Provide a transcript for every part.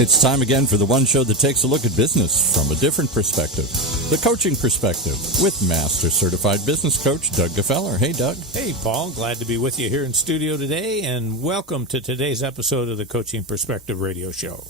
It's time again for the one show that takes a look at business from a different perspective. The Coaching Perspective with Master Certified Business Coach Doug Gefeller. Hey, Doug. Hey, Paul. Glad to be with you here in studio today, and welcome to today's episode of the Coaching Perspective radio show.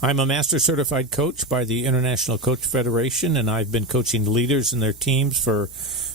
I'm a Master Certified Coach by the International Coach Federation, and I've been coaching leaders and their teams for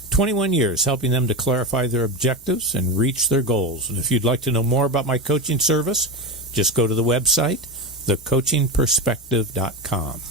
21 years, helping them to clarify their objectives and reach their goals. And if you'd like to know more about my coaching service, just go to the website, thecoachingperspective.com.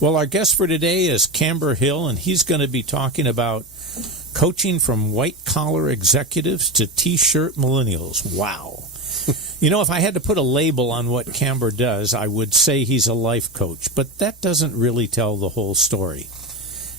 Well, our guest for today is Camber Hill, and he's going to be talking about coaching from white-collar executives to T-shirt millennials. Wow. You know, if I had to put a label on what Camber does, I would say he's a life coach, but that doesn't really tell the whole story.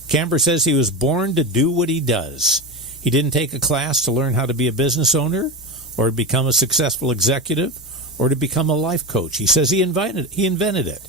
Camber says he was born to do what he does. He didn't take a class to learn how to be a business owner or to become a successful executive or to become a life coach. He says he invented it.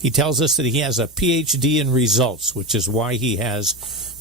He tells us that he has a PhD in results, which is why he has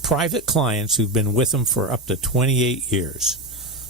private clients who've been with him for up to 28 years.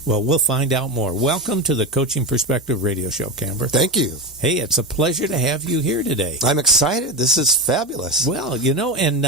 Well, we'll find out more. Welcome to the Coaching Perspective radio show, Camber. Thank you. Hey, it's a pleasure to have you here today. I'm excited. This is fabulous. Well, you know, and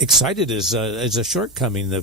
excited is a shortcoming. The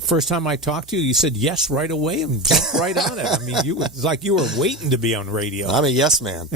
first time I talked to you, you said yes right away and jumped right on it. I mean, it's like you were waiting to be on radio. I'm a yes man.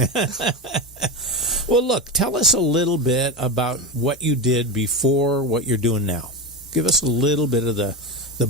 Well, look, tell us a little bit about what you did before what you're doing now. Give us a little bit of the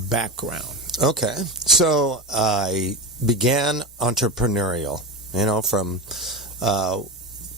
background. Okay. So I began entrepreneurial, from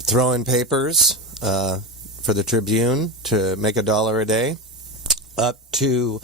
throwing papers for the Tribune to make $1 a day up to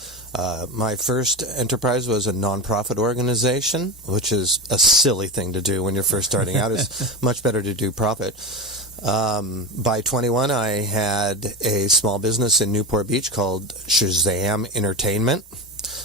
my first enterprise was a nonprofit organization, which is a silly thing to do when you're first starting out. It's much better to do profit. By 21, I had a small business in Newport Beach called Shazam Entertainment,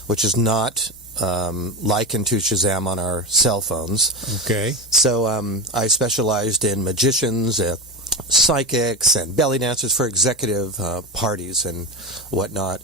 which is not likened to Shazam on our cell phones. Okay. So I specialized in magicians, psychics, and belly dancers for executive parties and whatnot.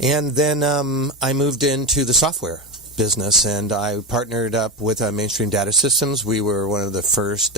And then I moved into the software business, and I partnered up with Mainstream Data Systems. We were one of the first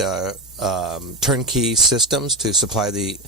turnkey systems to supply the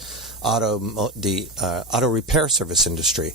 auto repair service industry.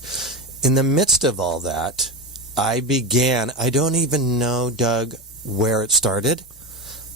In the midst of all that, I don't even know, Doug, where it started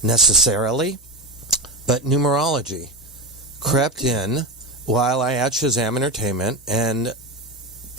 necessarily, but numerology crept in while I had Shazam Entertainment, and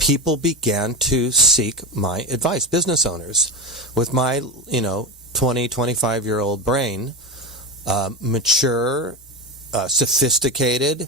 people began to seek my advice, business owners. With my, 20, 25-year-old brain, mature, sophisticated,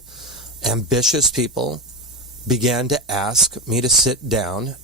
ambitious people began to ask me to sit down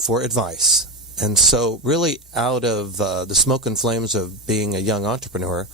for advice. And so really out of the smoke and flames of being a young entrepreneur,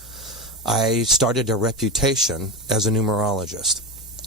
I started a reputation as a numerologist.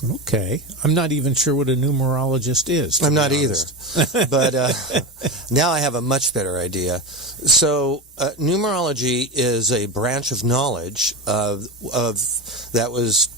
Okay. I'm not even sure what a numerologist is. I'm not either. But now I have a much better idea. So numerology is a branch of knowledge of that was,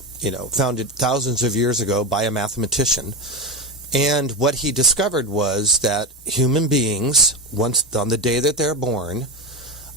founded thousands of years ago by a mathematician. And what he discovered was that human beings, once on the day that they're born,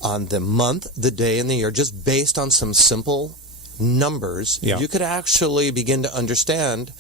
on the month, the day, and the year, just based on some simple numbers, you could actually begin to understand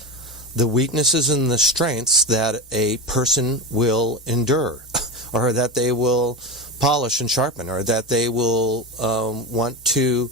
the weaknesses and the strengths that a person will endure, or that they will polish and sharpen, or that they will want to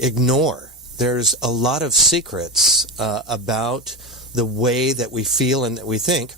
ignore. There's a lot of secrets about the way that we feel and that we think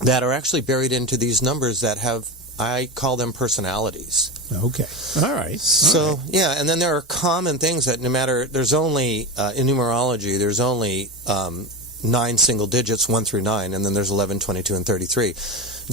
that are actually buried into these numbers that have, I call them personalities. Okay. All right. So, yeah, and then there are common things that no matter, there's only, in numerology, there's only 9 single digits, 1 through 9, and then there's 11, 22, and 33.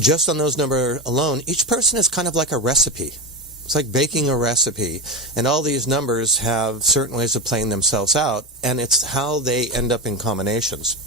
Just on those numbers alone, each person is kind of like a recipe. It's like baking a recipe, and all these numbers have certain ways of playing themselves out, and it's how they end up in combinations.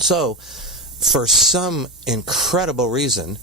So, for some incredible reason,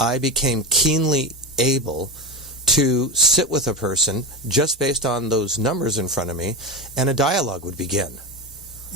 I became keenly able to sit with a person just based on those numbers in front of me, and a dialogue would begin.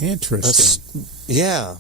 Interesting. Yeah.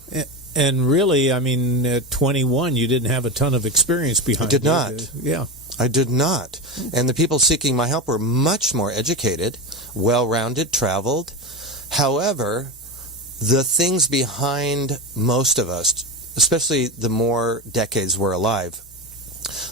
And really, I mean, at 21, you didn't have a ton of experience behind you. I did not. Yeah. I did not. And the people seeking my help were much more educated, well-rounded, traveled, However, the things behind most of us, especially the more decades we're alive,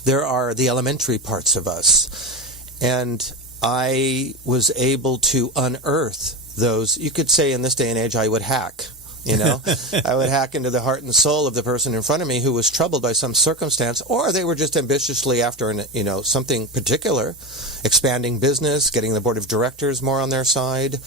there are the elementary parts of us. And I was able to unearth those. You could say in this day and age I would hack. I would hack into the heart and soul of the person in front of me who was troubled by some circumstance, or they were just ambitiously after something particular, expanding business, getting the board of directors more on their side,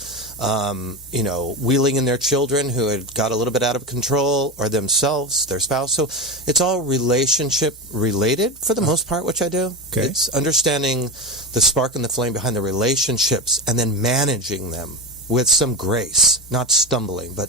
wheeling in their children who had got a little bit out of control, or themselves, their spouse. So it's all relationship related for the most part, which I do. Okay. It's understanding the spark and the flame behind the relationships and then managing them with some grace, not stumbling, but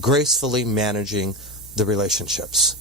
gracefully managing the relationships.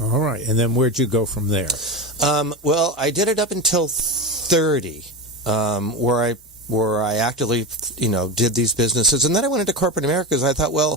All right. And then where'd you go from there? Well, I did it up until 30, where I actively, did these businesses. And then I went into corporate America because I thought, well,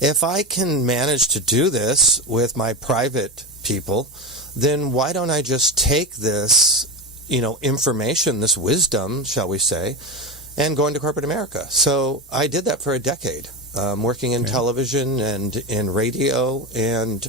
if I can manage to do this with my private people, then why don't I just take this, information, this wisdom, shall we say, and go into corporate America? So I did that for a decade. Working in television and in radio, and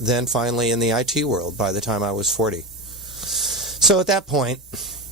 then finally in the IT world by the time I was 40. So at that point,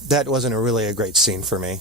that wasn't really a great scene for me.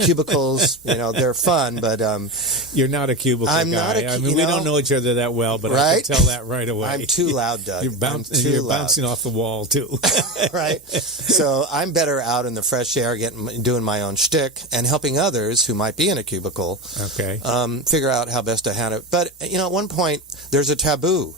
Cubicles, they're fun, but... You're not a cubicle guy. Not we don't know each other that well, but right? I can tell that right away. I'm too loud, Doug. You're bouncing off the wall, too. Right? So I'm better out in the fresh air, doing my own shtick, and helping others who might be in a cubicle figure out how best to handle it. But, at one point, there's a taboo,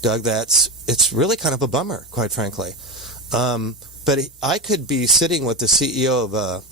Doug, it's really kind of a bummer, quite frankly. But I could be sitting with the CEO of a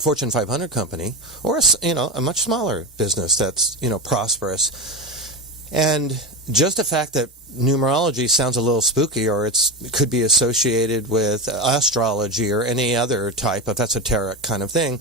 Fortune 500 company, or a much smaller business that's prosperous, and just the fact that numerology sounds a little spooky, or it could be associated with astrology or any other type of esoteric kind of thing,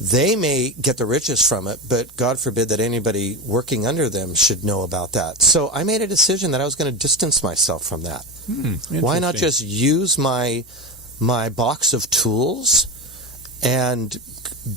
they may get the riches from it, but God forbid that anybody working under them should know about that. So I made a decision that I was going to distance myself from that. Why not just use my box of tools and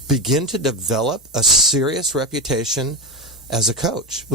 begin to develop a serious reputation as a coach?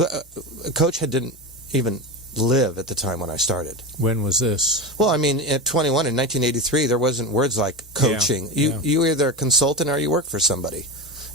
A coach didn't even live at the time when I started. When was this? Well, at 21 in 1983, there wasn't words like coaching. You were either a consultant or you worked for somebody.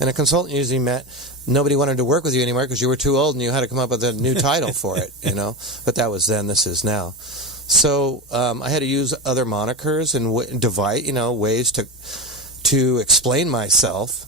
And a consultant usually meant nobody wanted to work with you anymore because you were too old and you had to come up with a new title for it, But that was then, this is now. So I had to use other monikers and divide, ways to explain myself,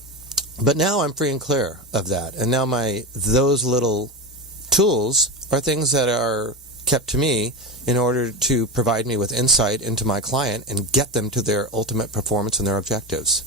but now I'm free and clear of that. And now those little tools are things that are kept to me in order to provide me with insight into my client and get them to their ultimate performance and their objectives.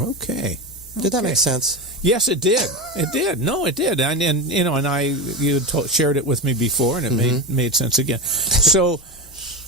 Okay. Did that make sense? Yes, it did. It did. No, it did. And you shared it with me before, and it made sense again. So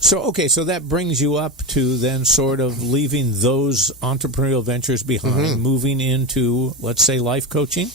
that brings you up to then sort of leaving those entrepreneurial ventures behind, moving into, let's say, life coaching.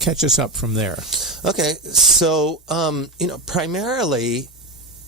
Catch us up from there. Okay, so, primarily,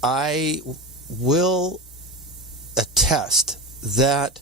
I will attest that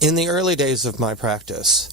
in the early days of my practice,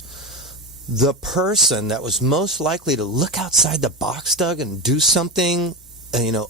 the person that was most likely to look outside the box, Doug, and do something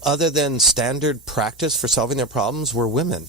other than standard practice for solving their problems were women.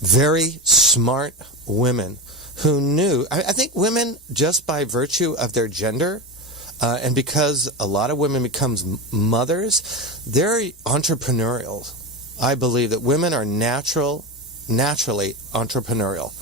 Very smart women who knew. I think women, just by virtue of their gender, and because a lot of women becomes mothers, they're entrepreneurial. I believe that women are naturally entrepreneurial.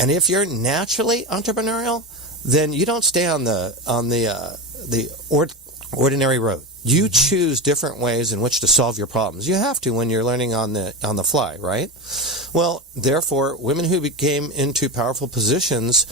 And if you're naturally entrepreneurial, then you don't stay on the ordinary road. You choose different ways in which to solve your problems. You have to when you're learning on the fly, right? Well, therefore, women who became into powerful positions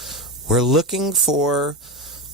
were looking for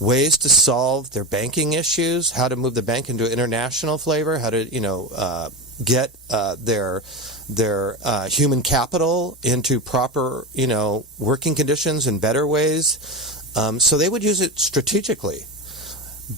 ways to solve their banking issues, how to move the bank into international flavor, how to get their human capital into proper working conditions in better ways. So they would use it strategically,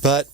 but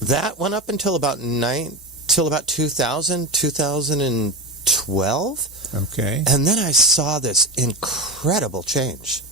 that went up until about 2012. Okay. And then I saw this incredible change.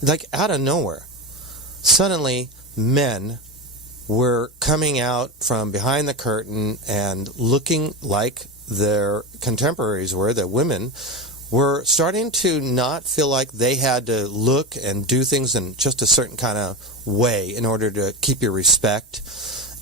Like out of nowhere. Suddenly, men were coming out from behind the curtain and looking like their contemporaries were, the women, were starting to not feel like they had to look and do things in just a certain kind of way in order to keep your respect,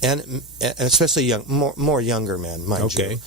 and especially more younger men, mind you.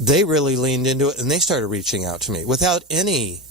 They really leaned into it, and they started reaching out to me without any,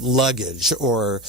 luggage or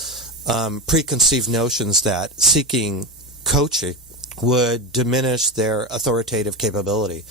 preconceived notions that seeking coaching would diminish their authoritative capability.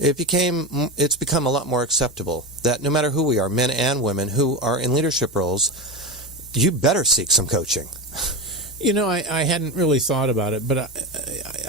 It's become a lot more acceptable that no matter who we are, men and women who are in leadership roles, you better seek some coaching. I hadn't really thought about it, but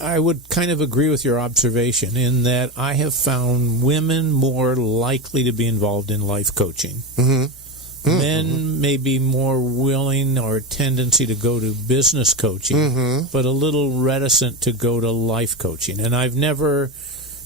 I would kind of agree with your observation in that I have found women more likely to be involved in life coaching. Mm-hmm. Men may be more willing or tendency to go to business coaching, but a little reticent to go to life coaching. And I've never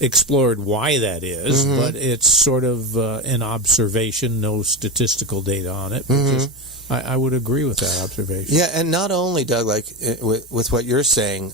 explored why that is, but it's sort of an observation, no statistical data on it. But just, I would agree with that observation. Yeah, and not only, Doug, like with what you're saying,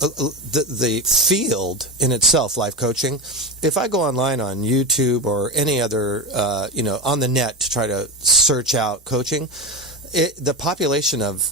the field in itself, life coaching, if I go online on YouTube or any other, on the net to try to search out coaching, the population of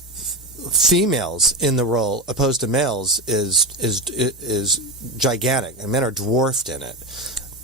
females in the role opposed to males is gigantic, and men are dwarfed in it.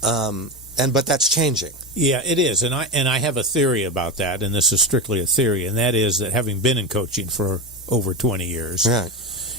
But that's changing. Yeah, it is, and I have a theory about that, and this is strictly a theory, and that is that having been in coaching for over 20 years, right.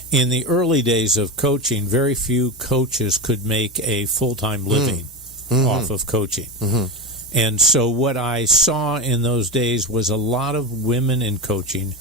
In the early days of coaching, very few coaches could make a full-time living off of coaching. And so what I saw in those days was a lot of women in coaching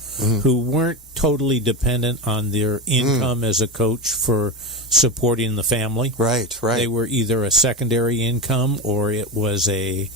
who weren't totally dependent on their income as a coach for supporting the family. Right. They were either a secondary income or it was a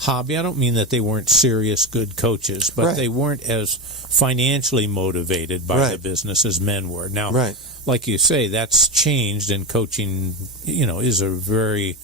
hobby. I don't mean that they weren't serious, good coaches, but they weren't as financially motivated by the business as men were. Now, like you say, that's changed, and coaching, is a very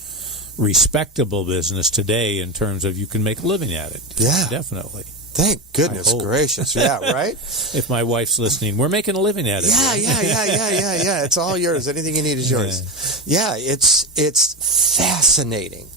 respectable business today in terms of you can make a living at it. Yeah. Definitely. Thank goodness gracious. Yeah, right? If my wife's listening, we're making a living at it. Yeah. It's all yours. Anything you need is yours. Yeah, it's fascinating.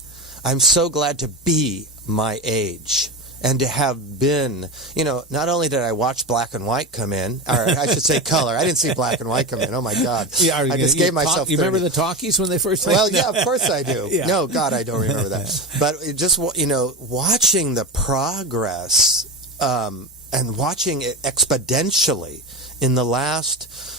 I'm so glad to be my age and to have been, not only did I watch black and white come in, or I should say color. I didn't see black and white come in. Oh, my God. Yeah, I just gave myself 30. You remember the talkies when they first Well, yeah, of course I do. No, God, I don't remember that. But just, watching the progress and watching it exponentially in the last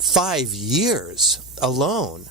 5 years alone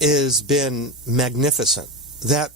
has been magnificent. That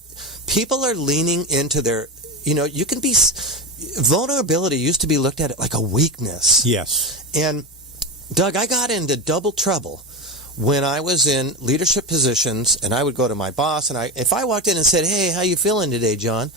people are leaning into their, you can be, vulnerability used to be looked at like a weakness. Yes. And Doug, I got into double trouble when I was in leadership positions, and I would go to my boss, and if I walked in and said, "Hey, how you feeling today, John?"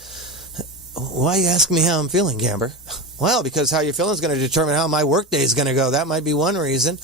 "Why are you asking me how I'm feeling, Camber?" "Well, because how you feeling is going to determine how my work day is going to go. That might be one reason."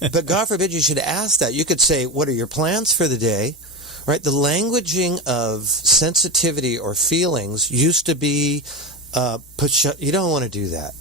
But God forbid you should ask that. You could say, "What are your plans for the day?" Right? The languaging of sensitivity or feelings used to be you don't want to do that,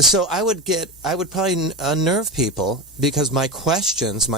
So I would probably unnerve people because my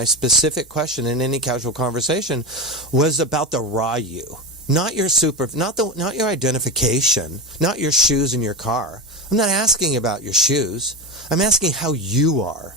specific question in any casual conversation was about the raw you, not your not your identification, not your shoes in your car. I'm not asking about your shoes. I'm asking how you are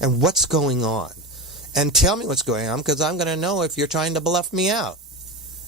and what's going on. And tell me what's going on, because I'm going to know if you're trying to bluff me out.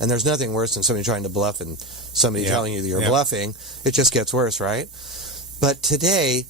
And there's nothing worse than somebody trying to bluff and somebody telling you that you're bluffing. It just gets worse, right? But today,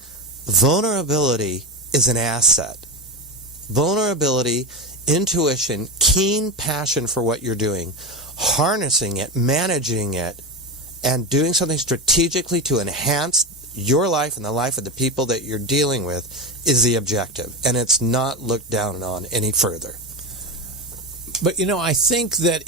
vulnerability is an asset. Vulnerability, intuition, keen passion for what you're doing, harnessing it, managing it, and doing something strategically to enhance your life and the life of the people that you're dealing with is the objective, and it's not looked down on any further. But, I think that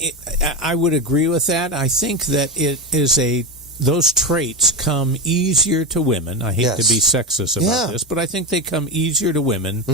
I would agree with that. I think that it is those traits come easier to women. I hate to be sexist about this, but I think they come easier to women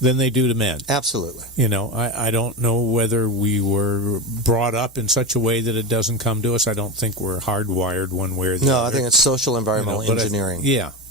than they do to men. Absolutely. I don't know whether we were brought up in such a way that it doesn't come to us. I don't think we're hardwired one way or the other. No, I think it's social environmental engineering.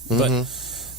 But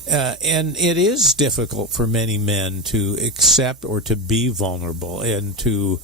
And it is difficult for many men to accept or to be vulnerable and to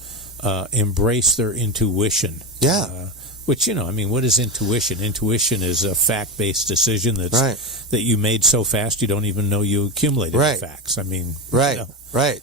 embrace their intuition. Yeah. Which, what is intuition? Intuition is a fact-based decision that you made so fast you don't even know you accumulated the facts. Right.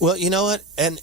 Well, you know what? And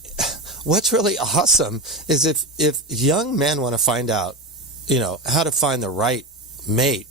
what's really awesome is if young men want to find out, how to find the right mate,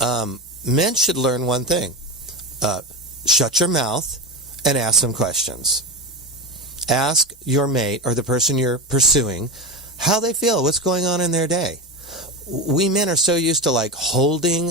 men should learn one thing. Shut your mouth and ask some questions. Ask your mate or the person you're pursuing how they feel, what's going on in their day. We men are so used to holding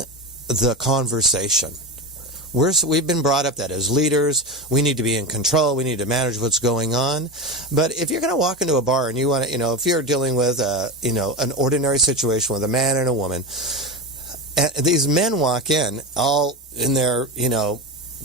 the conversation. We've been brought up that as leaders, we need to be in control, we need to manage what's going on. But if you're going to walk into a bar and you want to, if you're dealing with, an ordinary situation with a man and a woman, and these men walk in all in their,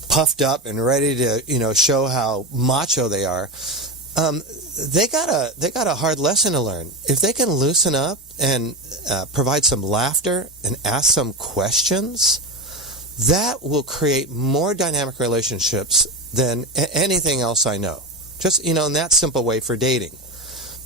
puffed up and ready to, show how macho they are, they got a hard lesson to learn. If they can loosen up and provide some laughter and ask some questions, that will create more dynamic relationships than anything else I know. Just, in that simple way for dating.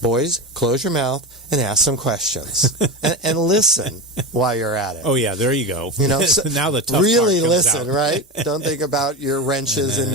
Boys, close your mouth and ask some questions and listen while you're at it. Oh yeah, there you go. So now the tough really part comes listen, out. Right? Don't think about your wrenches and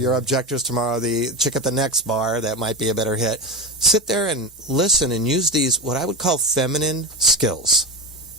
your objectives tomorrow. The chick at the next bar that might be a better hit. Sit there and listen and use these what I would call feminine skills,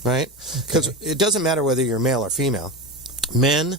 right? Because it doesn't matter whether you're male or female. Men,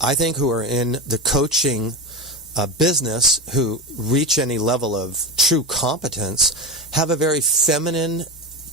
I think, who are in the coaching business, who reach any level of true competence, have a very feminine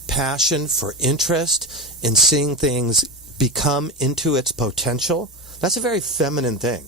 passion for interest in seeing things become into its potential. That's a very feminine thing.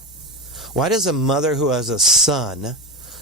Why does a mother who has a son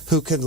who can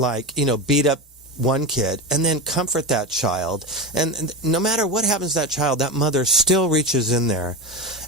beat up one kid and then comfort that child, and no matter what happens to that child, that mother still reaches in there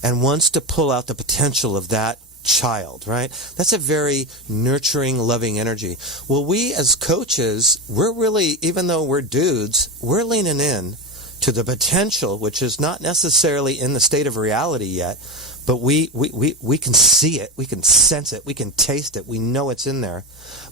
and wants to pull out the potential of that child, right? That's a very nurturing, loving energy. Well, we as coaches, we're really, even though we're dudes, we're leaning in to the potential, which is not necessarily in the state of reality yet, but we can see it, we can sense it, we can taste it, we know it's in there,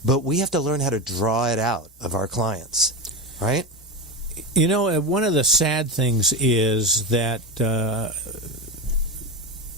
but we have to learn how to draw it out of our clients, right? One of the sad things is that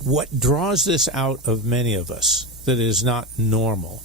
what draws this out of many of us that is not normal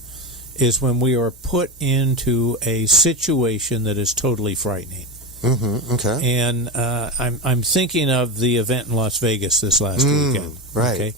is when we are put into a situation that is totally frightening. Mm-hmm. Okay. And I'm thinking of the event in Las Vegas this last weekend. Right. Okay.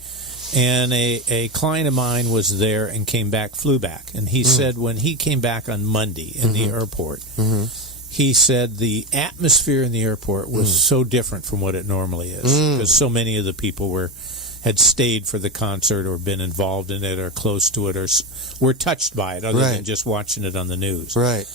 And a client of mine was there and flew back. And he said when he came back on Monday in the airport, he said the atmosphere in the airport was so different from what it normally is. Because so many of the people had stayed for the concert or been involved in it or close to it or were touched by it other than just watching it on the news. Right.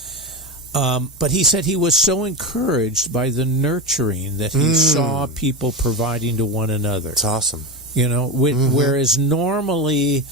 But he said he was so encouraged by the nurturing that he saw people providing to one another. It's awesome. Whereas normally,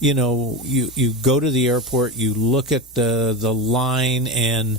you go to the airport, you look at the line, and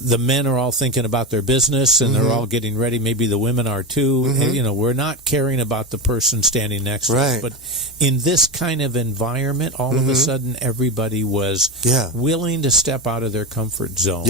the men are all thinking about their business, and they're all getting ready. Maybe the women are too. And, we're not caring about the person standing next to us. But in this kind of environment, all of a sudden, everybody was willing to step out of their comfort zone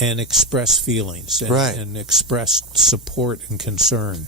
and express feelings and express support and concern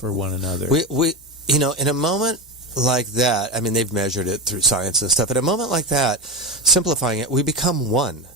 for one another. We in a moment like that, I mean, they've measured it through science and stuff. At a moment like that, simplifying it, we become one.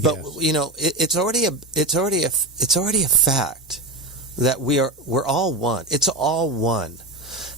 But it's already a fact that we're all one. It's all one.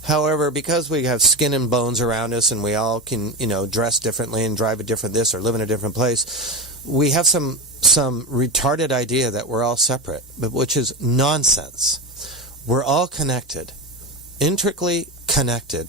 However, because we have skin and bones around us, and we all can dress differently and drive a different this or live in a different place, we have some retarded idea that we're all separate, but which is nonsense. We're all connected, intricately connected.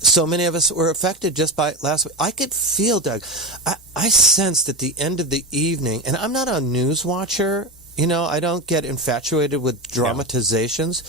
So many of us were affected just by last week. I could feel, Doug, I sensed at the end of the evening, and I'm not a news watcher, I don't get infatuated with dramatizations,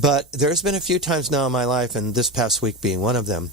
but there's been a few times now in my life, and this past week being one of them,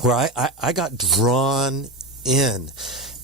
where I got drawn in,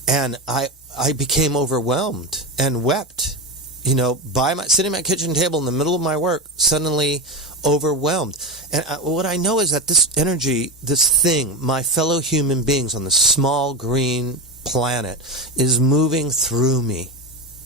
and I became overwhelmed and wept, sitting at my kitchen table in the middle of my work, suddenly overwhelmed. And what I know is that this energy, this thing, my fellow human beings on the small green planet is moving through me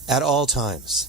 at all times.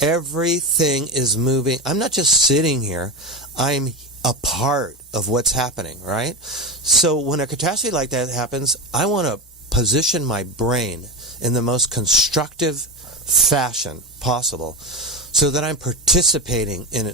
Everything is moving. I'm not just sitting here. I'm a part of what's happening, right? So when a catastrophe like that happens, I want to position my brain in the most constructive fashion possible so that I'm participating in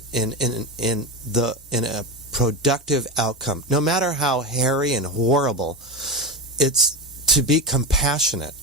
a productive outcome. No matter how hairy and horrible, it's to be compassionate,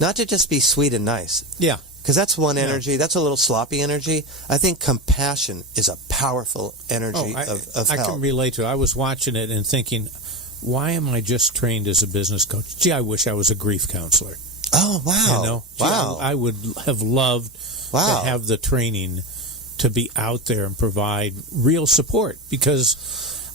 not to just be sweet and nice. Yeah. Because that's one energy. Yeah. That's a little sloppy energy. I think compassion is a powerful energy of I help. can relate to it. I was watching it and thinking, why am I just trained as a business coach? Gee, I wish I was a grief counselor. Oh, wow. You know? Gee, wow. I would have loved to have the training to be out there and provide real support, because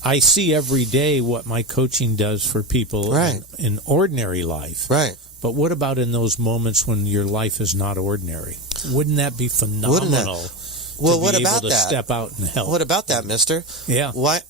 I see every day what my coaching does for people in ordinary life. Right. But what about in those moments when your life is not ordinary? Wouldn't that be phenomenal? Well, to what be about able to that? Step out and help. What about that, mister? Yeah. Why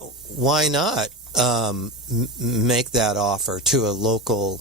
not make that offer to a local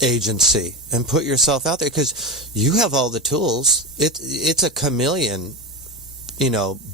agency and put yourself out there? Because you have all the tools. It's a chameleon,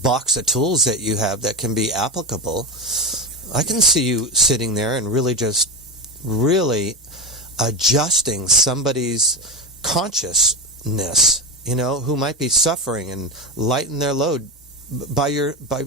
box of tools that you have that can be applicable. I can see you sitting there and really adjusting somebody's consciousness, who might be suffering, and lighten their load by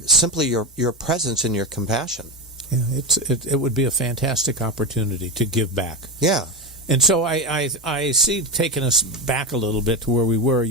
simply your presence and your compassion. Yeah, it would be a fantastic opportunity to give back. Yeah. And so I see, taking us back a little bit to where we were,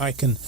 I can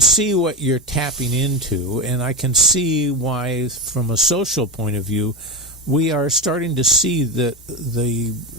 see what you're tapping into, and I can see why, from a social point of view, we are starting to see the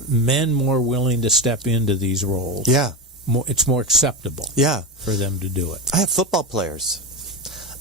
men more willing to step into these roles. Yeah. It's more acceptable. Yeah. For them to do it. I have football players,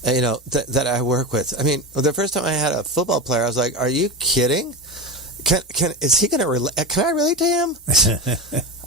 that I work with. I mean, the first time I had a football player, I was like, "Are you kidding? Is he going to relate? Can I relate to him?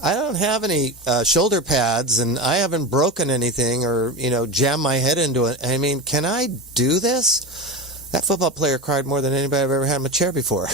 I don't have any shoulder pads, and I haven't broken anything or jammed my head into it. I mean, can I do this?" That football player cried more than anybody I've ever had in my chair before.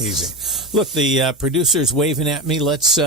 Easy. Look, the producer's waving at me. Let's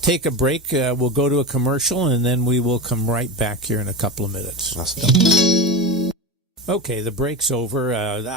take a break. We'll go to a commercial, and then we will come right back here in a couple of minutes. Awesome. Okay, the break's over.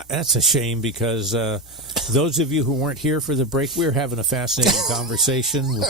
That's a shame, because those of you who weren't here for the break, we were having a fascinating conversation.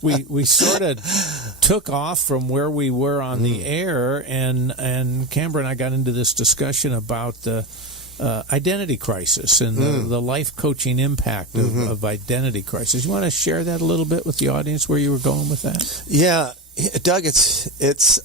We sort of took off from where we were on the air, and Camber and I got into this discussion about the identity crisis and the life coaching impact of identity crisis. You want to share that a little bit with the audience, where you were going with that? Yeah, Doug, it's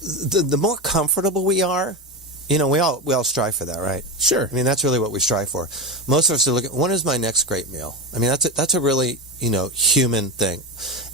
the more comfortable we are, we all strive for that, right? Sure. I mean, that's really what we strive for. Most of us are looking, when is my next great meal? I mean, that's a really, human thing.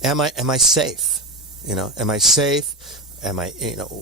Am I safe? Am I safe? Am I,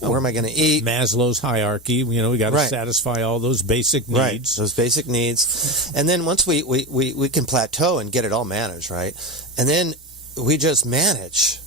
where am I going to eat? Maslow's hierarchy, we got to satisfy all those basic needs. Right, those basic needs. And then once we can plateau and get it all managed, right? And then we just manage,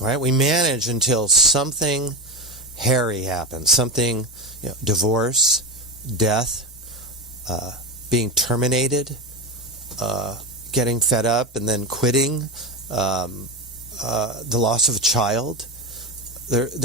right? We manage until something hairy happens, something, divorce, death, being terminated, getting fed up and then quitting, the loss of a child. A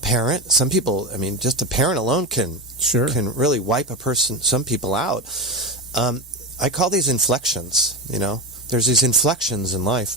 parent. Some people, just a parent alone can really wipe some people out. I call these inflections. There's these inflections in life,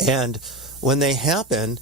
and when they happen,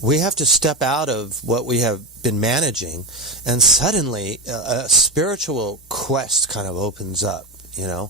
we have to step out of what we have been managing, and suddenly a spiritual quest kind of opens up. And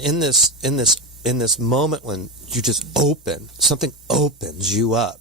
in this moment when you just something opens you up,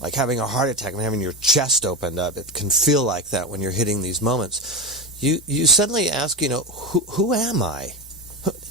like having a heart attack and having your chest opened up. It can feel like that when you're hitting these moments. You suddenly ask, who am I?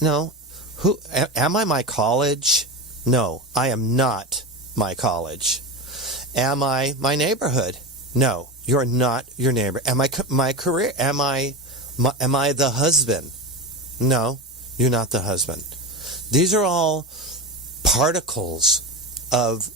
Am I my college? No, I am not my college. Am I my neighborhood? No, you're not your neighbor. Am I my career? Am I the husband? No, you're not the husband. These are all particles of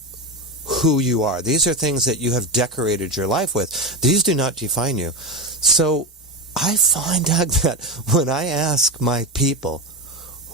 who you are. These are things that you have decorated your life with. These do not define you. So I find out that when I ask my people,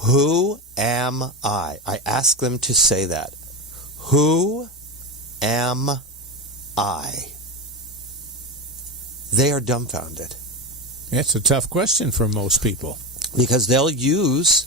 who am I ask them to say that. Who am I? They are dumbfounded. It's a tough question for most people. Because they'll use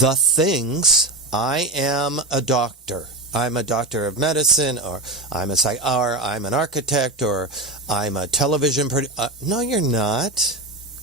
the things. I am a doctor. I'm a doctor of medicine, or I'm an architect, or I'm a television producer. No, you're not.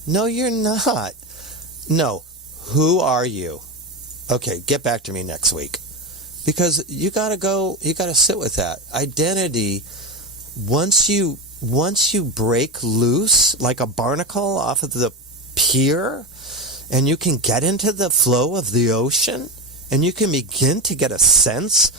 No, you're not. No. Who are you? Okay, get back to me next week. Because you got to sit with that. Identity, once you break loose like a barnacle off of the pier, and you can get into the flow of the ocean, and you can begin to get a sense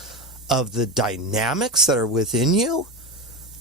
of the dynamics that are within you,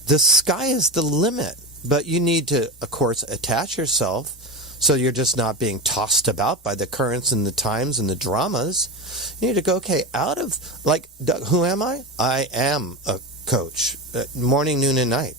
the sky is the limit. But you need to, of course, attach yourself so you're just not being tossed about by the currents and the times and the dramas. You need to go, okay, out of, like, who am I? I am a coach, morning, noon, and night.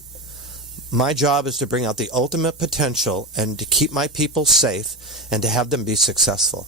My job is to bring out the ultimate potential and to keep my people safe and to have them be successful.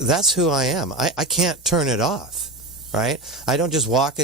That's who I am. I can't turn it off, right? I don't just walk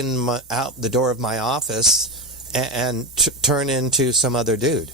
out the door of my office and turn into some other dude.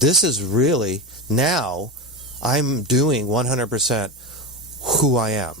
This is really, now, I'm doing 100% who I am.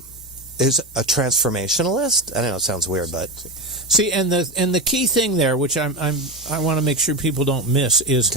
Is a transformationalist? I know it sounds weird, but... See, and the key thing there, which I want to make sure people don't miss, is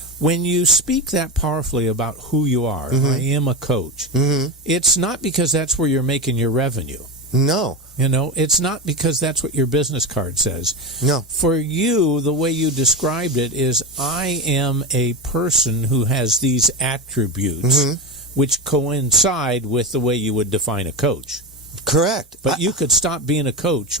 when you speak that powerfully about who you are, I am a coach, it's not because that's where you're making your revenue. No. You know, it's not because that's what your business card says. No. For you, the way you described it is, I am a person who has these attributes which coincide with the way you would define a coach. Correct. But you could stop being a coach,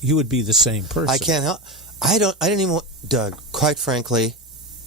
you would be the same person. I can't help. I didn't even want, Doug, quite frankly,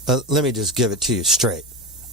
let me just give it to you straight.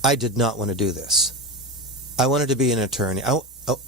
I did not want to do this. I wanted to be an attorney.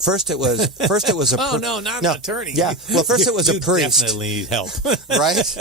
First it was a oh no, not an attorney. Yeah. Well, first it was a priest. Definitely need help. Right?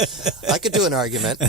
I could do an argument.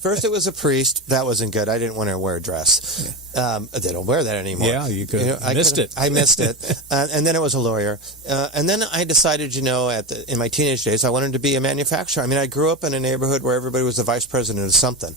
First it was a priest. That wasn't good. I didn't want to wear a dress. They don't wear that anymore. Yeah, you could. I missed it. I missed it. And then it was a lawyer. And then I decided, in my teenage days, I wanted to be a manufacturer. I mean, I grew up in a neighborhood where everybody was the vice president of something,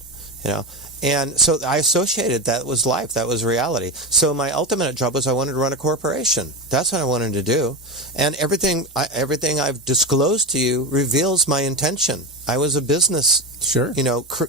And so I associated that was life. That was reality. So my ultimate job was I wanted to run a corporation. That's what I wanted to do. And everything I've disclosed to you reveals my intention. I was a business,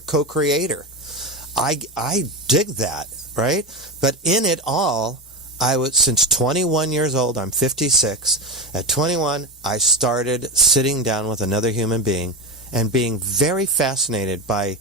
co-creator. I dig that, right? But in it all, since 21 years old, I'm 56. At 21, I started sitting down with another human being and being very fascinated by...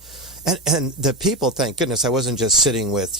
And the people, thank goodness, I wasn't just sitting with,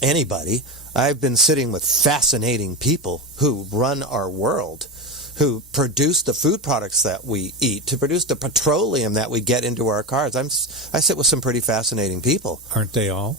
anybody. I've been sitting with fascinating people who run our world, who produce the food products that we eat, to produce the petroleum that we get into our cars. I sit with some pretty fascinating people. Aren't they all?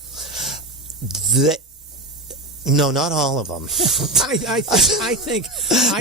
No, not all of them. I think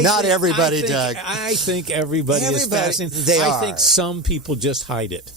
not everybody, Doug. I think everybody is fascinating. I think some people just hide it.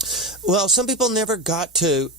Well, some people never got to,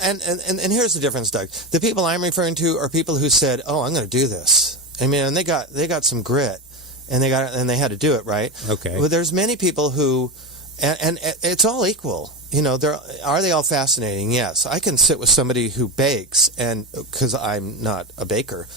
and here's the difference, Doug. The people I'm referring to are people who said, "Oh, I'm going to do this." I mean, and they got some grit, and they had to do it, right? Okay. Well, there's many people who, and it's all equal. Are they all fascinating? Yes. I can sit with somebody who bakes, and because I'm not a baker,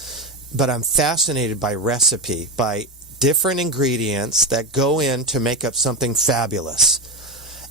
but I'm fascinated by recipe, by different ingredients that go in to make up something fabulous.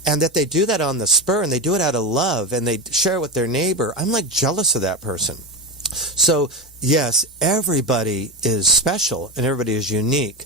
And that they do that on the spur, and they do it out of love, and they share it with their neighbor. I'm like jealous of that person. So, yes, everybody is special, and everybody is unique.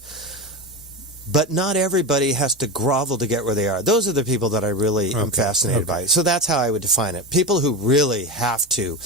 But not everybody has to grovel to get where they are. Those are the people that I really am fascinated by. So that's how I would define it. People who really have to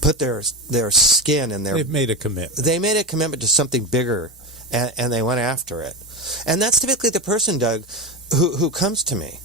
put their skin in their... They've made a commitment. They made a commitment to something bigger, and they went after it. And that's typically the person, Doug, who comes to me.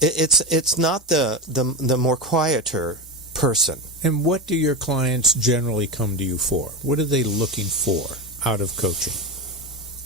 It's not the more quieter person. And what do your clients generally come to you for? What are they looking for out of coaching?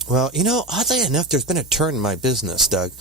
Well, oddly enough, there's been a turn in my business, Doug.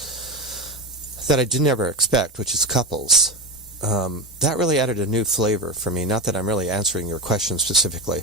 that I did never expect, which is couples. That really added a new flavor for me. Not that I'm really answering your question specifically,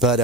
but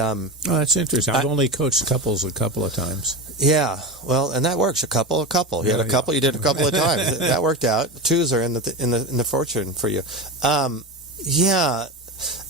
that's interesting. I've only coached couples a couple of times. Yeah, well, and that works. A couple. You had a couple. You did a couple of times. That worked out. Twos are in the fortune for you. Yeah,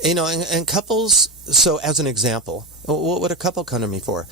and couples. So, as an example, what would a couple come to me for?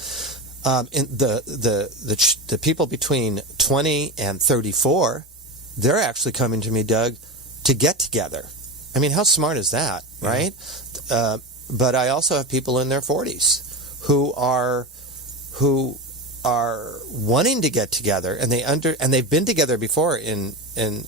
In the people between 20 and 34, they're actually coming to me, Doug, to get together. I mean, how smart is that, right? But I also have people in their 40s who are wanting to get together, and they've been together before in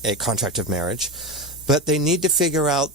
a contract of marriage, but they need to figure out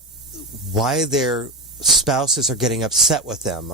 why their spouses are getting upset with them,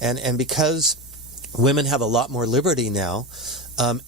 and because women have a lot more liberty now,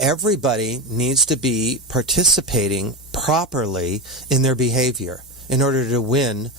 everybody needs to be participating properly in their behavior in order to win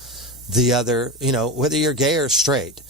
the other, whether you're gay or straight.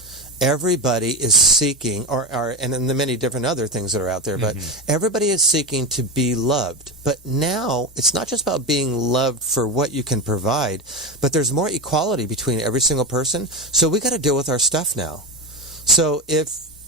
Everybody is seeking, and in the many different other things that are out there, but everybody is seeking to be loved. But now, it's not just about being loved for what you can provide, but there's more equality between every single person. So we got to deal with our stuff now.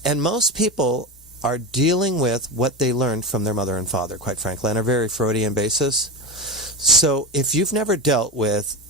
And most people are dealing with what they learned from their mother and father, quite frankly, on a very Freudian basis. So if you've never dealt with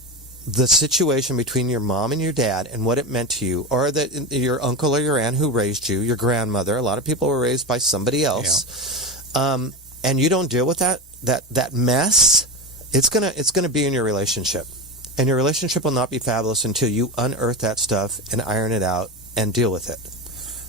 the situation between your mom and your dad and what it meant to you, or that your uncle or your aunt who raised you, your grandmother, a lot of people were raised by somebody else, and you don't deal with that mess, it's gonna be in your relationship, and your relationship will not be fabulous until you unearth that stuff and iron it out and deal with it.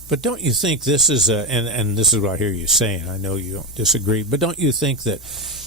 But don't you think this is and this is what I hear you saying, I know you don't disagree, but don't you think that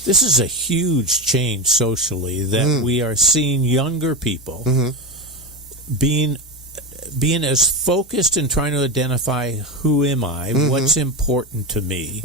this is a huge change socially, that we are seeing younger people being as focused in trying to identify who am I, what's important to me,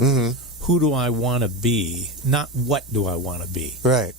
who do I want to be, not what do I want to be. Right.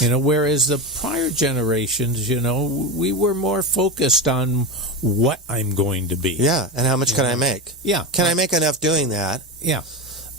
Whereas the prior generations, we were more focused on what I'm going to be. Yeah, and how much can I make? Yeah. Can I make enough doing that? Yeah.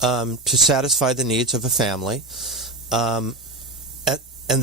To satisfy the needs of a family. And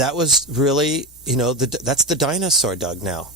that was really, that's the dinosaur, Doug, now.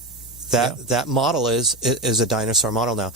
That model is a dinosaur model now.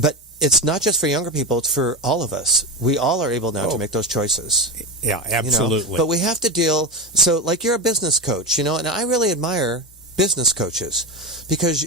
But it's not just for younger people, it's for all of us. We all are able now to make those choices. Yeah, absolutely. But we have to deal, so like you're a business coach, and I really admire business coaches because,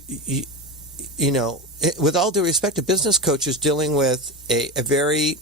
with all due respect to business coaches dealing with a very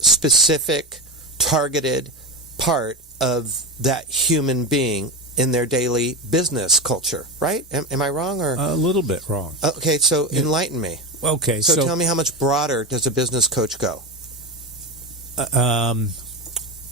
specific, targeted part of that human being in their daily business culture, right? Am I wrong? Or a little bit wrong. Okay, so enlighten me. Okay, so tell me, how much broader does a business coach go?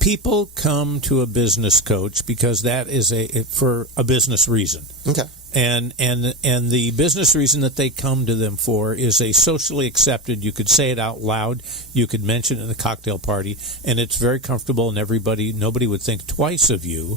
People come to a business coach because that is for a business reason. Okay. And the business reason that they come to them for is a socially accepted, you could say it out loud, you could mention it in a cocktail party, and it's very comfortable, and nobody would think twice of you,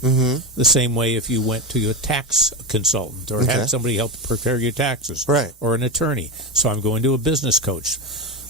the same way if you went to a tax consultant or had somebody help prepare your taxes, right, or an attorney. So I'm going to a business coach.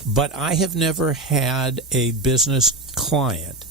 But I have never had a business client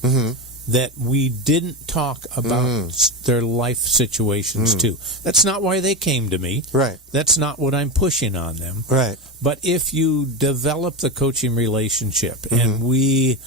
that we didn't talk about their life situations too. That's not why they came to me. Right. That's not what I'm pushing on them. Right. But if you develop the coaching relationship and we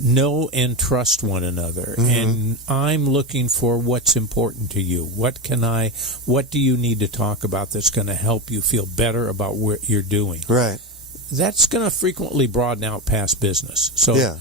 know and trust one another, and I'm looking for what's important to you, what do you need to talk about that's going to help you feel better about what you're doing? Right. That's going to frequently broaden out past business. So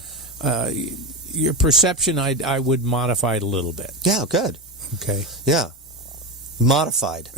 your perception, I would modify it a little bit. Yeah, good. Okay. Yeah. Modified.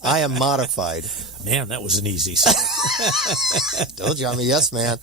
I am modified. Man, that was an easy sentence. Told you I'm a yes man.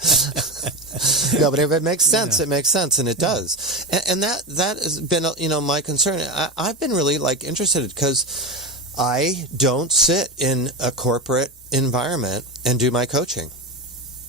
No, but if it makes sense, it makes sense, and it does. And that has been, my concern. I've been really interested because I don't sit in a corporate environment and do my coaching.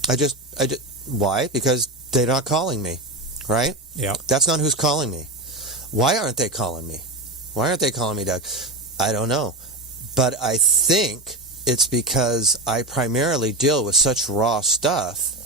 I just why? Because they're not calling me, right? Yeah. That's not who's calling me. Why aren't they calling me? Why aren't they calling me, Doug? I don't know. But I think it's because I primarily deal with such raw stuff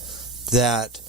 that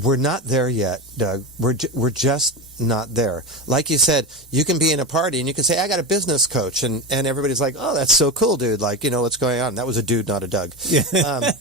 we're not there yet, Doug. We're just not there. Like you said, you can be in a party and you can say, I got a business coach. And everybody's like, oh, that's so cool, dude. Like, what's going on? That was a dude, not a Doug. Yeah.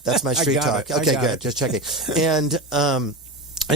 That's my street talk. Okay, good. Just checking. And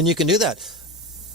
you can do that.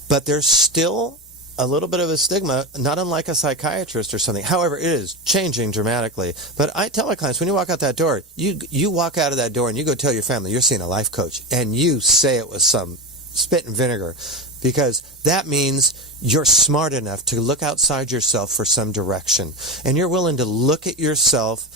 But there's still a little bit of a stigma, not unlike a psychiatrist or something. However, it is changing dramatically. But I tell my clients, when you walk out that door, you walk out of that door and you go tell your family you're seeing a life coach, and you say it with some spit and vinegar, because that means you're smart enough to look outside yourself for some direction, and you're willing to look at yourself,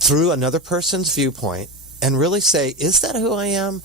through another person's viewpoint and really say, is that who I am?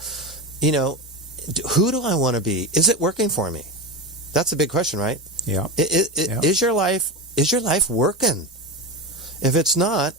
Who do I want to be? Is it working for me? That's a big question, right? Yeah. Yeah. Is your life working? If it's not,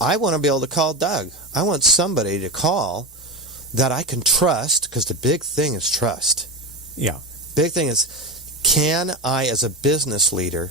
I want to be able to call Doug. I want somebody to call that I can trust, because the big thing is trust. Yeah. Big thing is, can I, as a business leader,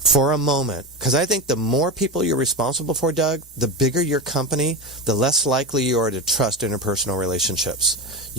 for a moment, because I think the more people you're responsible for, Doug, the bigger your company, the less likely you are to trust interpersonal relationships.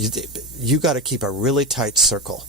You got to keep a really tight circle,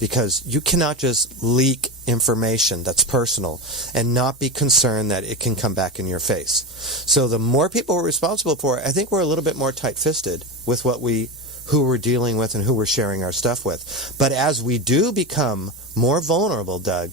because you cannot just leak information that's personal and not be concerned that it can come back in your face. So the more people we're responsible for, I think we're a little bit more tight-fisted with who we're dealing with and who we're sharing our stuff with. But as we do become more vulnerable, Doug,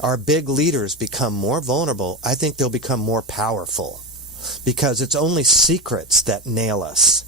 our big leaders become more vulnerable, I think they'll become more powerful, because it's only secrets that nail us.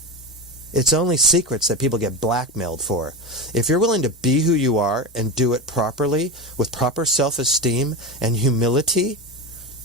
It's only secrets that people get blackmailed for. If you're willing to be who you are and do it properly, with proper self-esteem and humility,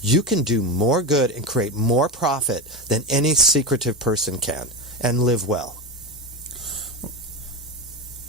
you can do more good and create more profit than any secretive person can, and live well.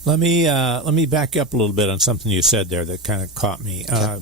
Let me back up a little bit on something you said there that kind of caught me. Okay.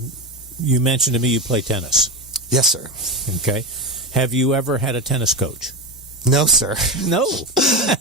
You mentioned to me you play tennis. Yes, sir. Okay. Have you ever had a tennis coach? No, sir. No.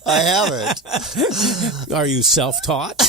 I haven't. Are you self-taught?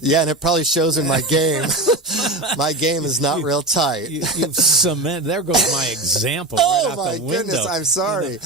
Yeah, and it probably shows in my game. My game is not real tight. You've cemented. There goes my example. Oh, right out my the window. goodness. I'm sorry.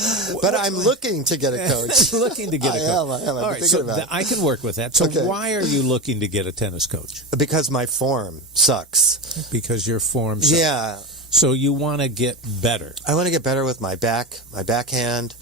But I'm looking to get a coach. Looking to get a coach. I am. All right, so I can work with that. So Okay. why are you looking to get a tennis coach? Because my form sucks. Because your form sucks. Yeah. So you want to get better. I want to get better with my backhand,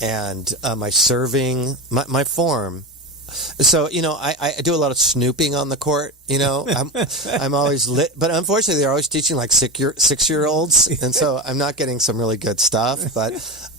and my serving, my form. So, I do a lot of snooping on the court, I'm always lit, but unfortunately they're always teaching like 6-year-olds, and so I'm not getting some really good stuff, but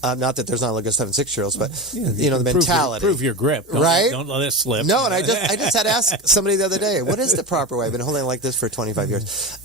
not that there's not a lot of good stuff in 6-year-olds, but the mentality. Prove your grip. Right? Don't let it slip. No, and I just had to ask somebody the other day, what is the proper way? I've been holding it like this for 25 years.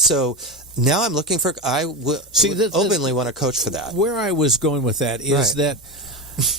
So now I'm looking for, openly want to coach for that. Where I was going with that is that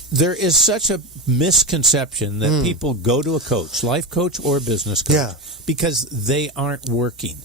there is such a misconception that people go to a coach, life coach or business coach, because they aren't working.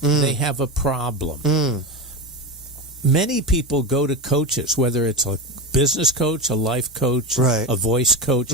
They have a problem. Many people go to coaches, whether it's a business coach, a life coach, a voice coach,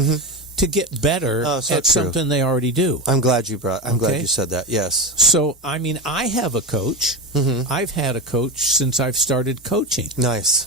to get better at something they already do. I'm glad you said that. Yes. So, I have a coach. I've had a coach since I've started coaching. Nice.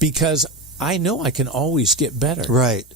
Because I know I can always get better. Right.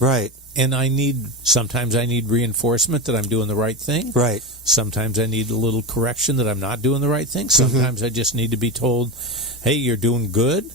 Right. And sometimes I need reinforcement that I'm doing the right thing. Right. Sometimes I need a little correction that I'm not doing the right thing. Sometimes I just need to be told, hey, you're doing good.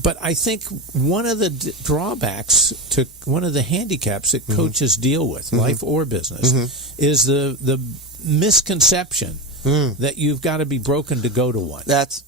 But I think one of the drawbacks to one of the handicaps that coaches deal with, life or business, is the misconception that you've got to be broken to go to one. That's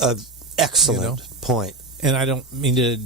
an excellent point. And I don't mean to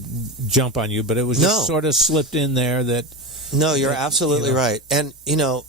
jump on you, but it was just sort of slipped in there that... No, you're absolutely right. And,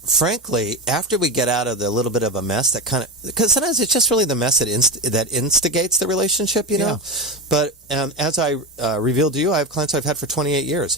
frankly, after we get out of the little bit of a mess that kind of... Because sometimes it's just really the mess that instigates the relationship, Yeah. But as I revealed to you, I have clients I've had for 28 years.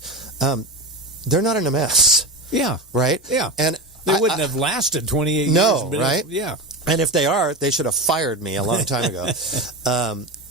They're not in a mess. Yeah. Right? Yeah. And they wouldn't have lasted 28 years. No, right? Yeah. And if they are, they should have fired me a long time ago.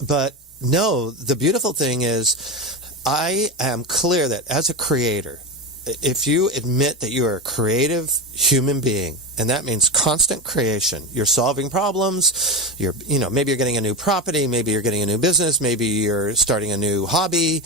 But... No, the beautiful thing is I am clear that as a creator, if you admit that you are a creative human being, and that means constant creation, you're solving problems, maybe you're getting a new property, maybe you're getting a new business, maybe you're starting a new hobby,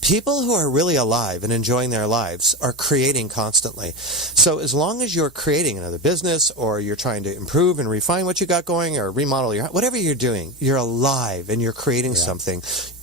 people who are really alive and enjoying their lives are creating constantly. So as long as you're creating another business, or you're trying to improve and refine what you got going, or remodel whatever you're doing, you're alive and you're creating something.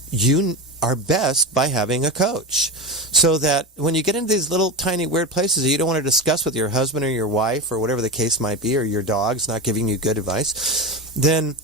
You are best by having a coach, so that when you get into these little tiny weird places that you don't want to discuss with your husband or your wife or whatever the case might be, or your dog's not giving you good advice, then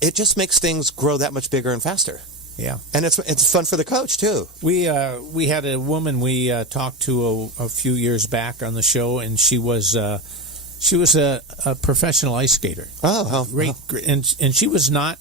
it just makes things grow that much bigger and faster. Yeah, and it's fun for the coach too. We had a woman we talked to a few years back on the show, and she was a professional ice skater. Oh, great. And she was not.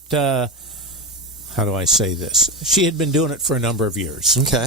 How do I say this? She had been doing it for a number of years. Okay.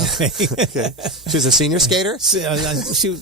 Okay. She was a senior skater?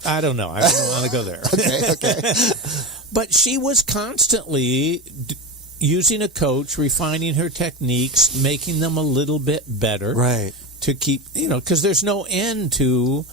I don't know. I don't want to go there. Okay. But she was constantly using a coach, refining her techniques, making them a little bit better. Right. To keep, because there's no end to,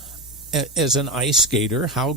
as an ice skater, how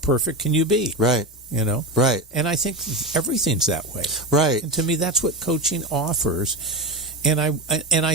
perfect can you be? Right. Right. And I think everything's that way. Right. And to me, that's what coaching offers. And I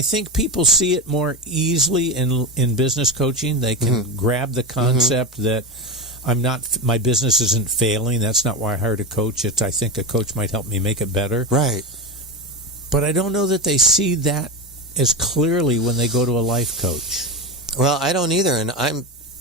think people see it more easily in business coaching. They can grab the concept that my business isn't failing. That's not why I hired a coach. I think a coach might help me make it better. Right. But I don't know that they see that as clearly when they go to a life coach. Well, I don't either, and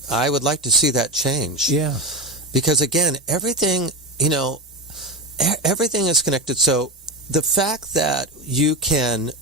I would like to see that change. Yeah. Because again, everything is connected. So the fact that you can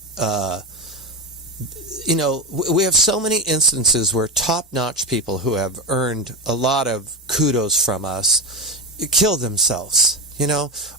we have so many instances where top-notch people who have earned a lot of kudos from us kill themselves,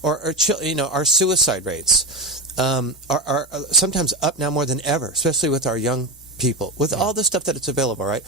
or our suicide rates are sometimes up now more than ever, especially with our young people, with all the stuff that it's available, right?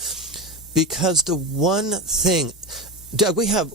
Because the one thing, Doug, we have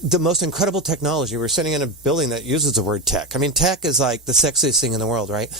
the most incredible technology. We're sitting in a building that uses the word tech. I mean, tech is like the sexiest thing in the world, right?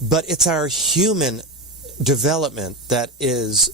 But it's our human development that is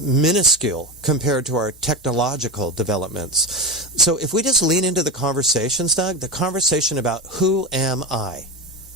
minuscule compared to our technological developments. So if we just lean into the conversations, Doug, the conversation about who am I,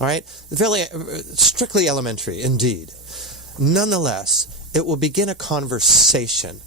all right? Very strictly elementary, indeed. Nonetheless, it will begin a conversation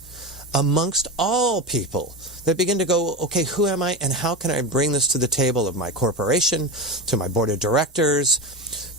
amongst all people that begin to go, okay, who am I and how can I bring this to the table of my corporation, to my board of directors,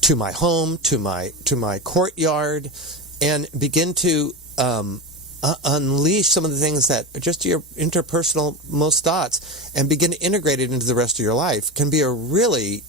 to my home, to my courtyard, and begin to unleash some of the things that are just your interpersonal most thoughts and begin to integrate it into the rest of your life can be a really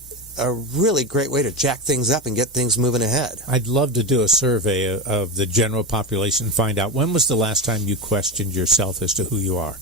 great way to jack things up and get things moving ahead. I'd love to do a survey of the general population and find out, when was the last time you questioned yourself as to who you are?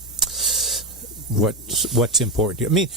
What's important to you? I mean,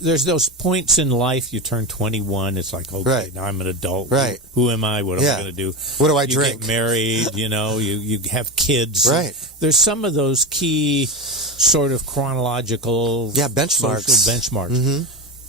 there's those points in life. You turn 21. It's like, okay, now I'm an adult. Right. Who am I? What am I going to do? What do I drink? You get married. You have kids. Right. There's some of those key sort of chronological benchmarks. Social benchmarks. Mm-hmm.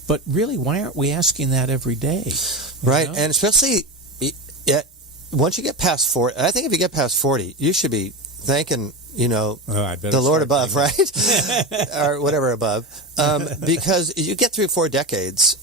But really, why aren't we asking that every day? Right. And especially once you get past 40, I think if you get past 40, you should be thanking the Lord above, right? Or whatever above. Because you get through 4 decades,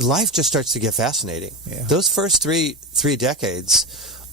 life just starts to get fascinating. Yeah. Those first three decades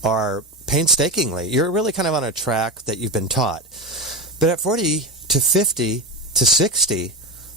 are painstakingly, you're really kind of on a track that you've been taught. But at 40 to 50 to 60,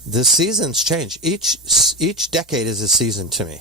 the seasons change. Each decade is a season to me.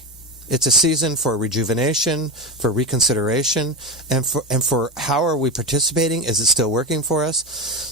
It's a season for rejuvenation, for reconsideration, and for how are we participating? Is it still working for us?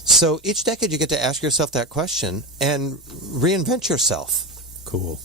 So each decade you get to ask yourself that question and reinvent yourself. Cool.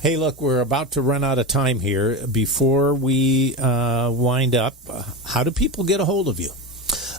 Hey, look, we're about to run out of time here. Before we wind up, how do people get a hold of you?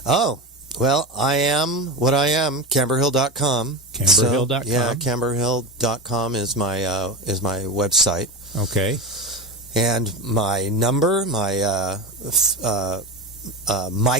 Oh, well, I am what I am, camberhill.com. Camberhill.com? So, yeah, camberhill.com is my website. Okay. And my number, my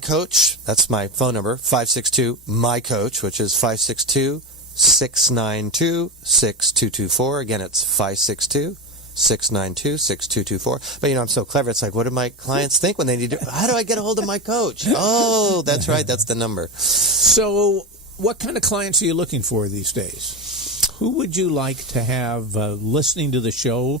coach, that's my phone number, 562-MY-COACH, which is 562-692-6224. Again, it's 562-692-6224. But, I'm so clever. It's like, what do my clients think when they need to... How do I get a hold of my coach? Oh, that's right. That's the number. So what kind of clients are you looking for these days? Who would you like to have listening to the show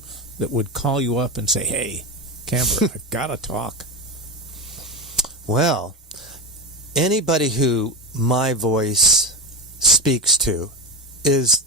that would call you up and say, hey, Camber. I've got to talk. Well, anybody who my voice speaks to is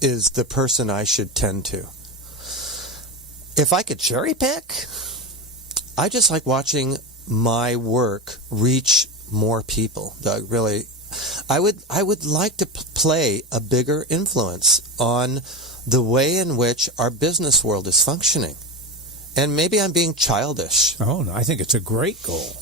the person I should tend to. If I could cherry pick, I just like watching my work reach more people, Doug. Really, I would like to play a bigger influence on the way in which our business world is functioning. And maybe I'm being childish. Oh, no, I think it's a great goal.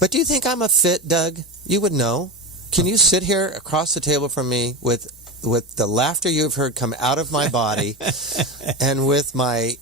But do you think I'm a fit, Doug? You would know. Can you sit here across the table from me with the laughter you've heard come out of my body and with my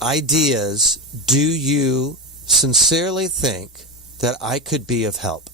ideas? Do you sincerely think that I could be of help?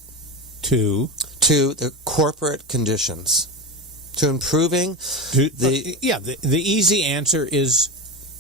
To the corporate conditions. To improving the easy answer is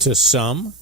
to some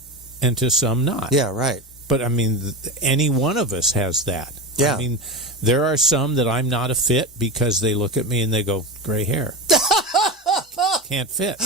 and to some not. Yeah, right. But I mean, any one of us has that. Yeah. I mean, there are some that I'm not a fit because they look at me and they go, gray hair. Can't fit,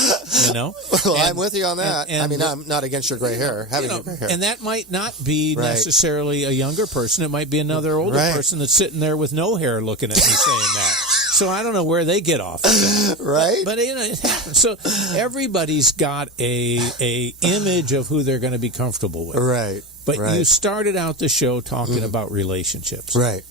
you know? Well, I'm with you on that. And I mean, I'm not against your gray hair, having your gray hair. And that might not be Right. necessarily a younger person. It might be another older Right. person that's sitting there with no hair looking at me saying that. So I don't know where they get off of that. Right? But you know, it happens. So everybody's got a image of who they're going to be comfortable with. Right. But right. you started out the show talking about relationships. Right.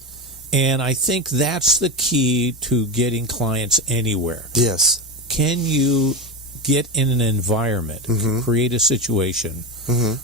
And I think that's the key to getting clients anywhere. Yes. Can you get in an environment, create a situation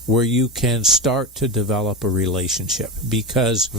where you can start to develop a relationship? Because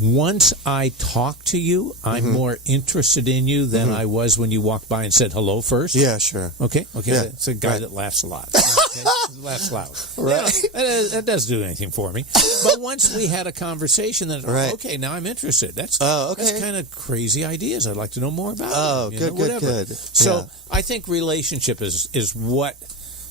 once I talk to you, I'm more interested in you than I was when you walked by and said hello first. Yeah, sure. Okay. Yeah. It's a guy that laughs a lot. Okay? Laughs loud. Right. You know, that doesn't do anything for me. But once we had a conversation, then Right. okay, now I'm interested. That's okay. That's kind of crazy ideas. I'd like to know more about. Oh, them, good, whatever. good. So Yeah. I think relationship is what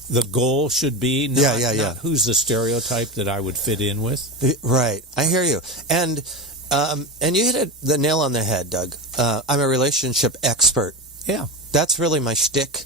the goal should be. Not, not who's the stereotype that I would fit in with. Right. I hear you. And you hit the nail on the head, Doug. I'm a relationship expert. Yeah. That's really my shtick,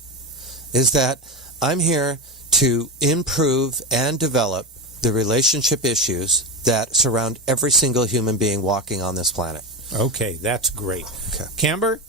is that I'm here to improve and develop the relationship issues that surround every single human being walking on this planet. Okay, that's great. Okay. Camber,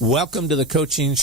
welcome to the Coaching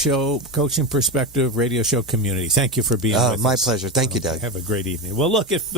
Perspective radio show community. Thank you for being with us. My pleasure. Thank you, Doug. Have a great evening. Well, look, if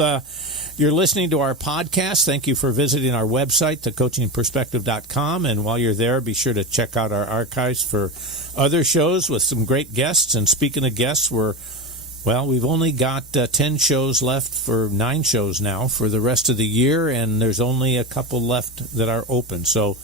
you're listening to our podcast, thank you for visiting our website, thecoachingperspective.com. And while you're there, be sure to check out our archives for other shows with some great guests. And speaking of guests, we've only got 10 shows left for 9 shows now for the rest of the year, and there's only a couple left that are open. So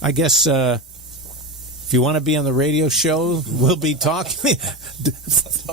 I guess if you want to be on the radio show, we'll be talking.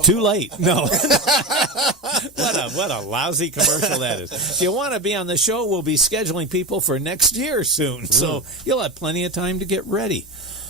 Too late. No. What a lousy commercial that is. If you want to be on the show, we'll be scheduling people for next year soon. So you'll have plenty of time to get ready.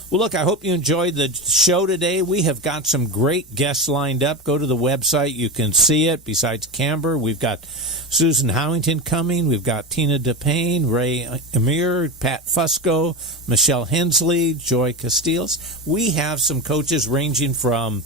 Well, look, I hope you enjoyed the show today. We have got some great guests lined up. Go to the website. You can see it. Besides Camber, we've got Susan Howington coming. We've got Tina DePayne, Ray Amir, Pat Fusco, Michelle Hensley, Joy Castiles. We have some coaches ranging from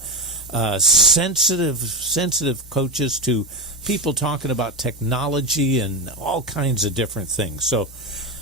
sensitive coaches to people talking about technology and all kinds of different things. So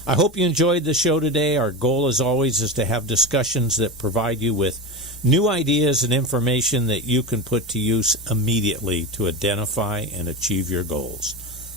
I hope you enjoyed the show today. Our goal, as always, is to have discussions that provide you with new ideas and information that you can put to use immediately to identify and achieve your goals.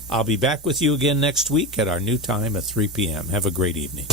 I'll be back with you again next week at our new time at 3 p.m. Have a great evening.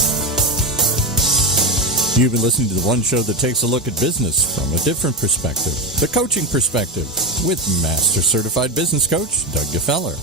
You've been listening to the one show that takes a look at business from a different perspective, the Coaching Perspective, with Master Certified Business Coach Doug Gefeller.